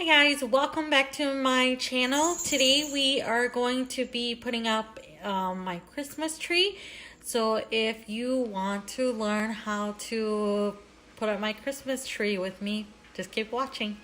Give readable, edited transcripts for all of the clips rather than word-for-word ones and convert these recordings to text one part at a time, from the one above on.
Hi guys, welcome back to my channel. Today we are going to be putting up my Christmas tree. So if you want to learn how to put up my Christmas tree with me, just keep watching.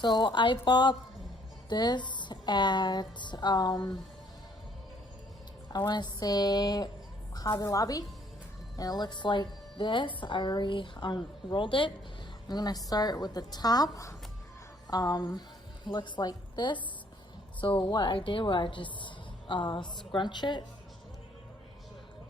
So I bought this at I want to say Hobby Lobby, and it looks like this. I already unrolled it. I'm gonna start with the top. Looks like this. So what I did was I just scrunch it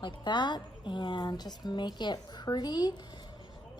like that and just make it pretty.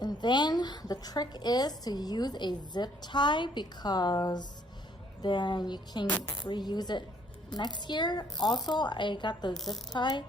And then the trick is to use a zip tie, because then you can reuse it next year. Also, I got the zip tie.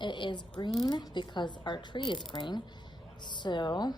It is green because our tree is green. So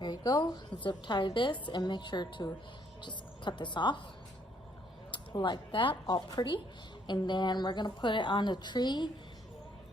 there you go. Zip tie this and make sure to just cut this off like that, all pretty. And then we're gonna put it on the tree,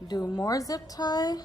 do more zip tie,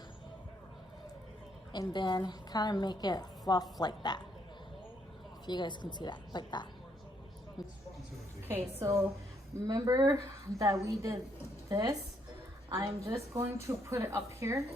and then kind of make it fluff like that. If you guys can see that, like that. Okay, so remember that we did this. I'm just going to put it up here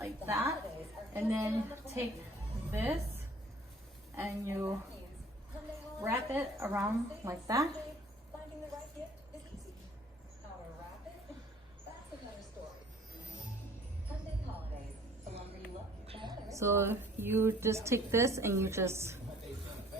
like that, and then take this and you wrap it around like that. So you just take this and you just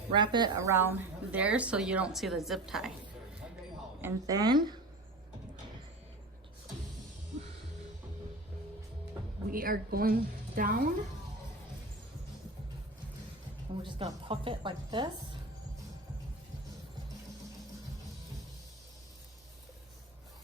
wrap it around there so you don't see the zip tie. And then we are going down, and we're just gonna puff it like this.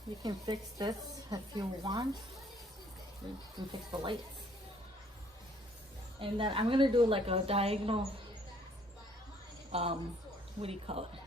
You can fix this if you want. You can fix the lights. And then I'm gonna do like a diagonal, what do you call it?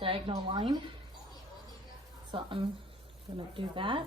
Diagonal line. So I'm gonna do that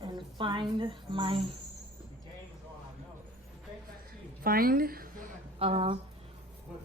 and find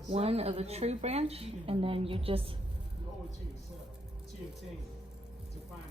one of the tree branch, and then you just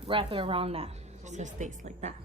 wrap it around that so it stays like that.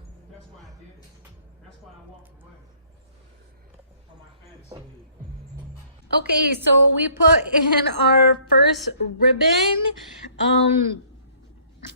Okay, so we put in our first ribbon.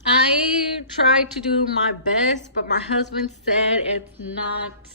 I tried to do my best, but my husband said it's not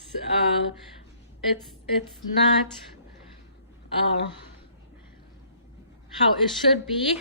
how it should be.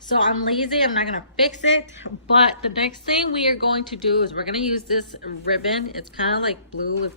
So I'm lazy, I'm not gonna fix it. But the next thing we are going to do is we're gonna use this ribbon. It's kind of like blue with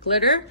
glitter.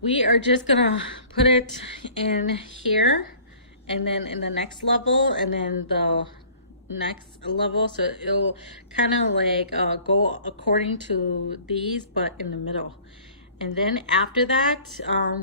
We are just gonna put it in here, and then in the next level, and then the next level, so it'll kind of like go according to these, but in the middle. And then after that,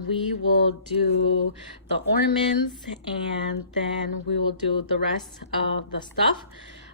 we will do the ornaments, and then we will do the rest of the stuff.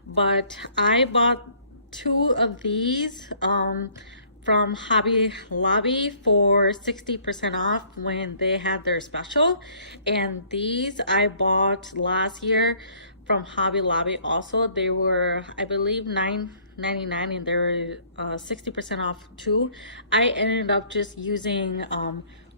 But I bought 2 of these from Hobby Lobby for 60% off when they had their special. And these I bought last year from Hobby Lobby also. They were, I believe, $9.99, and they were 60% off too. I ended up just using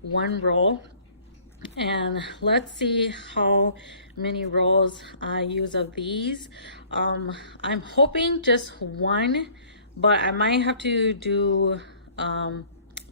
1 roll, and let's see how many rolls I use of these. I'm hoping just 1, but I might have to do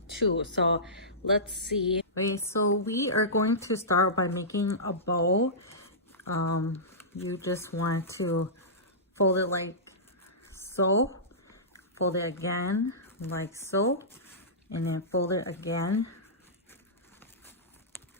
2. So let's see. Okay, so we are going to start by making a bow. You just want to fold it like so, fold it again like so, and then fold it again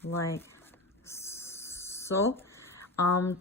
like so.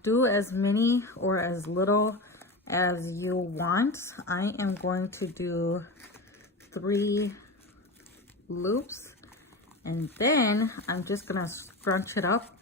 Do as many or as little as you want. I am going to do 3 loops, and then I'm just gonna scrunch it up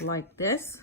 like this.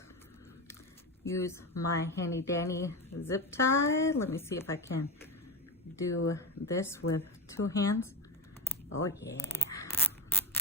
Use my handy dandy zip tie. Let me see if I can do this with 2 hands. Oh yeah,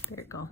there you go.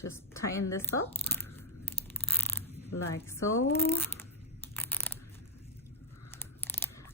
Just tighten this up like so.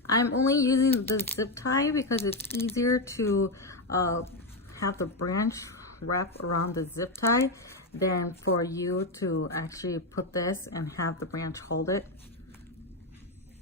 I'm only using the zip tie because it's easier to have the branch wrap around the zip tie than for you to actually put this and have the branch hold it.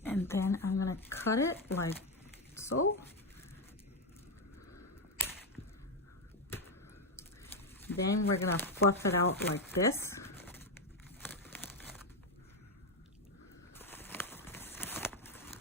And then I'm gonna cut it like so. Then we're gonna fluff it out like this.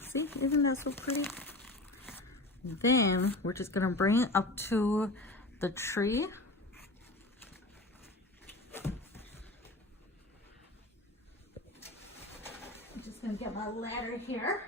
See, isn't that so pretty? Then we're just gonna bring it up to the tree. I'm just gonna get my ladder here.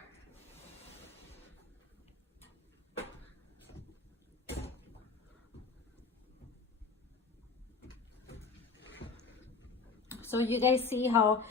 So you guys see how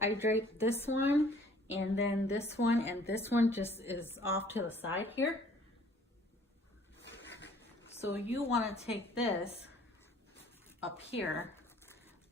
I draped this one, and then this one, and this one just is off to the side here. So you want to take this up here,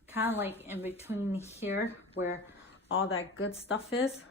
kind of like in between here where all that good stuff is.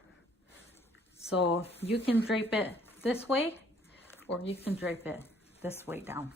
So you can drape it this way, or you can drape it this way down.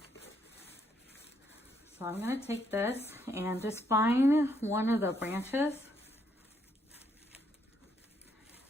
So I'm going to take this and just find one of the branches.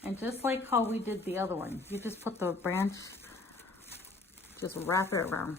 And just like how we did the other one, you just put the branch, just wrap it around.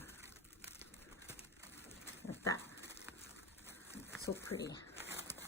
Like that. So pretty.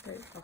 There you go.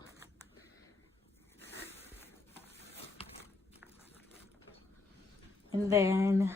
And then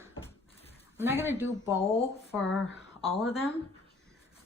I'm not going to do bow for all of them.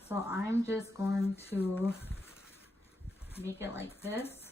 So I'm just going to make it like this,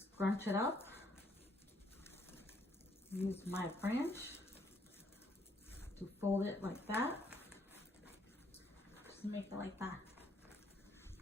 scrunch it up, use my branch to fold it like that, just make it like that.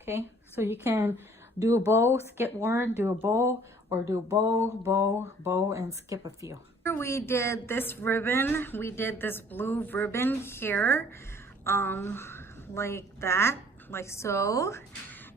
Okay, so you can do a bow, skip one, do a bow, or do bow, bow, bow, and skip a few. We did this ribbon, we did this blue ribbon here, like that, like so.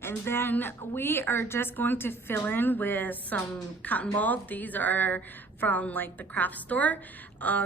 And then we are just going to fill in with some cotton balls. These are from like the craft store.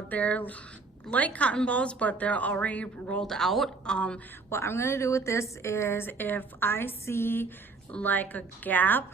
They're like cotton balls, but they're already rolled out. What I'm gonna do with this is, if I see like a gap,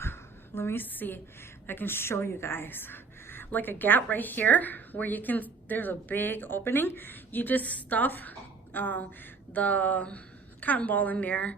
let me see if I can show you guys. Like a gap right here where you can, there's a big opening. You just stuff the cotton ball in there,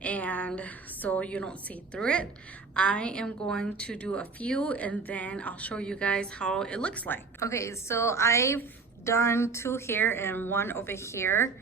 and so you don't see through it. I am going to do a few and then I'll show you guys how it looks like. Okay, so I've done 2 here and 1 over here.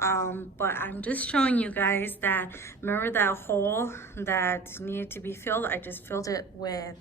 But I'm just showing you guys that, remember that hole that needed to be filled? I just filled it with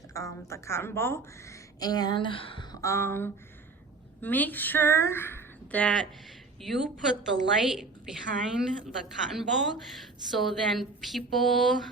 the cotton ball. And make sure that you put the light behind the cotton ball, so then people,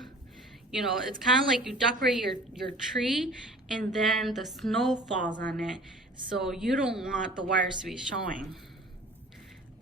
you know, it's kind of like you decorate your tree and then the snow falls on it, so you don't want the wires to be showing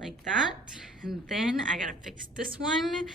like that. And then I gotta fix this one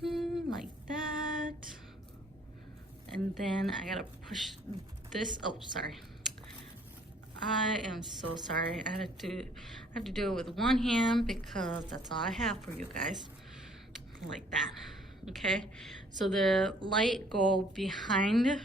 like that, and then I gotta push this. Oh, sorry, I am so sorry. I have to do it with one hand because that's all I have for you guys. Like that. Okay, so the light go behind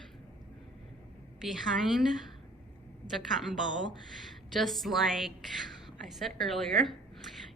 the cotton ball, just like I said earlier.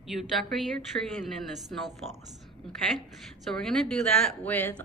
You decorate your tree and then the snow falls. Okay, so we're gonna do that with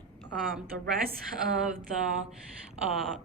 the rest of the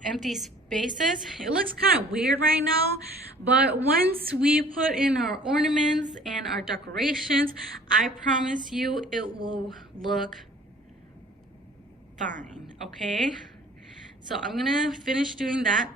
empty spaces. It looks kind of weird right now, but once we put in our ornaments and our decorations, I promise you it will look fine. Okay, so I'm gonna finish doing that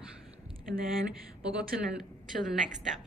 and then we'll go to the next step.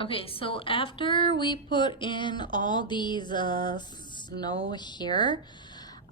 Okay, so after we put in all these snow here,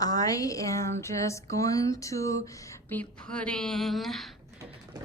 I am just going to be putting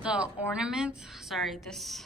the ornaments, sorry, this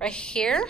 right here.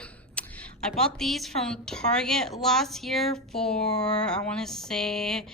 I bought these from Target last year for, I want to say,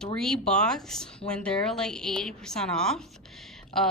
$3 when they're like 80% off.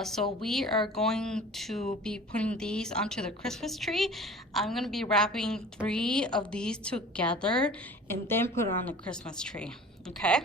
So we are going to be putting these onto the Christmas tree. I'm going to be wrapping 3 of these together and then put it on the Christmas tree. Okay?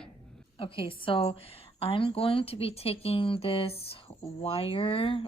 Okay, so I'm going to be taking this wire.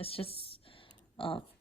It's just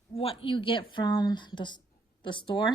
what you get from the store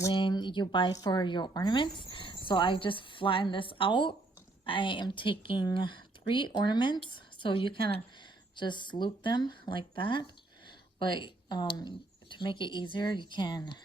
when you buy for your ornaments. So I just flatten this out. I am taking 3 ornaments, so you kind of just loop them like that. But to make it easier, you can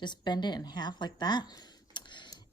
just bend it in half like that.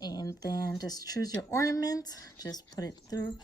And then just choose your ornament, just put it through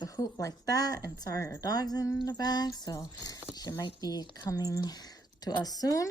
the hoop like that. And sorry, our dog's in the back, so she might be coming to us soon,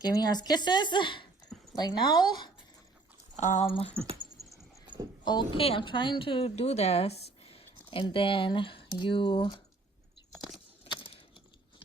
giving us kisses like now. Okay, I'm trying to do this, and then you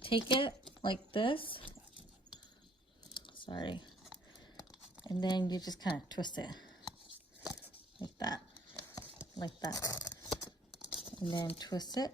take it like this, sorry, and then you just kind of twist it like that, and then twist it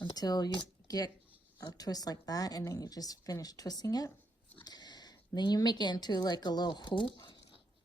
until you get a twist like that, and then you just finish twisting it. And then you make it into like a little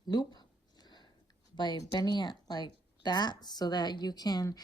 loop by bending it like that, so that you can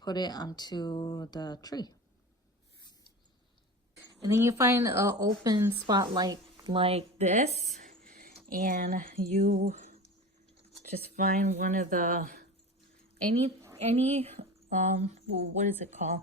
put it onto the tree. And then you find an open spot like this, and you just find one of the any what is it called?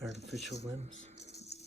Artificial limbs.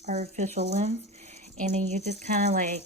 Artificial limbs. And then you just kind of like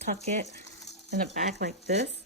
tuck it in the back like this,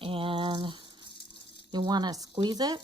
and you want to squeeze it,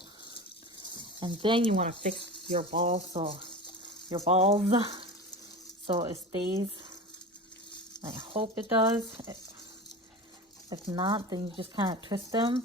and then you want to fix your balls so it stays. I hope it does. If not, then you just kind of twist them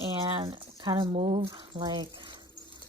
and kind of move like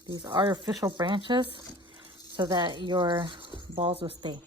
these artificial branches so that your balls will stay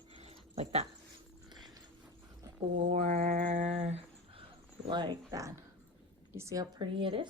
like that, or like that. You see how pretty it is?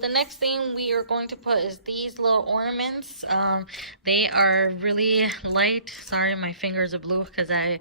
The next thing we are going to put is these little ornaments. They are really light. Sorry, my fingers are blue because I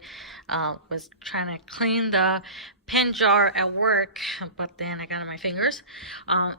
was trying to clean the pen jar at work, but then I got on my fingers.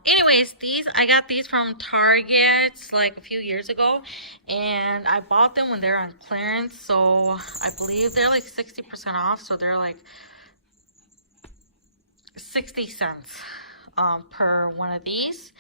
Anyways, I got these from Target like a few years ago, and I bought them when they're on clearance. So I believe they're like 60% off. So they're like 60 cents per one of these.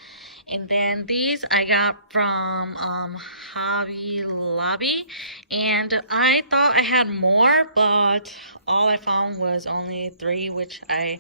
And then these I got from Hobby Lobby, and I thought I had more, but all I found was only 3, which I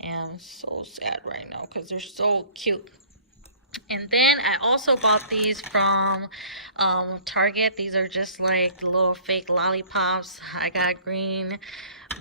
am so sad right now because they're so cute. And then I also bought these from Target. These are just like little fake lollipops. I got green,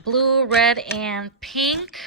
blue, red, and pink.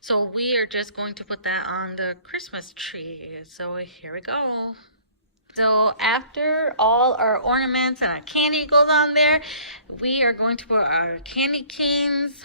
So we are just going to put that on the Christmas tree. So here we go. So after all our ornaments and our candy goes on there, we are going to put our candy canes.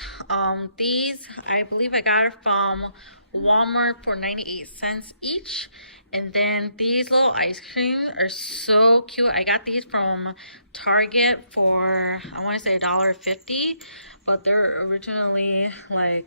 These, I believe I got it from Walmart for 98 cents each. And then these little ice creams are so cute. I got these from Target for, I want to say $1.50, but they're originally like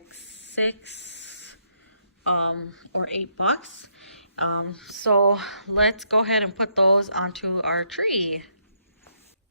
$6 or $8. So let's go ahead and put those onto our tree.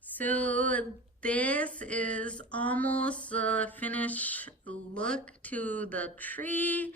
So this is almost a finished look to the tree.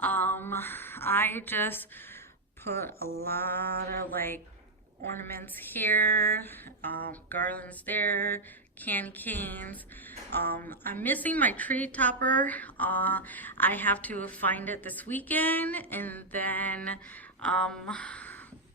I just put a lot of like ornaments here, garlands there, candy canes. I'm missing my tree topper. I have to find it this weekend, and then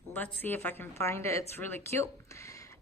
let's see if I can find it. It's really cute.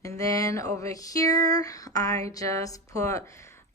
And then over here I just put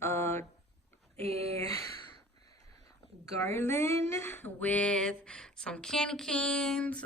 a garland with some candy canes,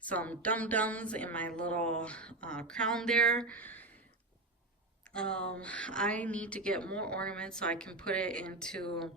some dum-dums in my little crown there. I need to get more ornaments so I can put it into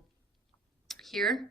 here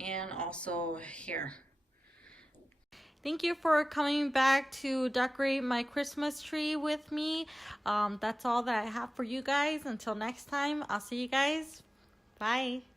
and also here. Thank you for coming back to decorate my Christmas tree with me. That's all that I have for you guys. Until next time, I'll see you guys. Bye.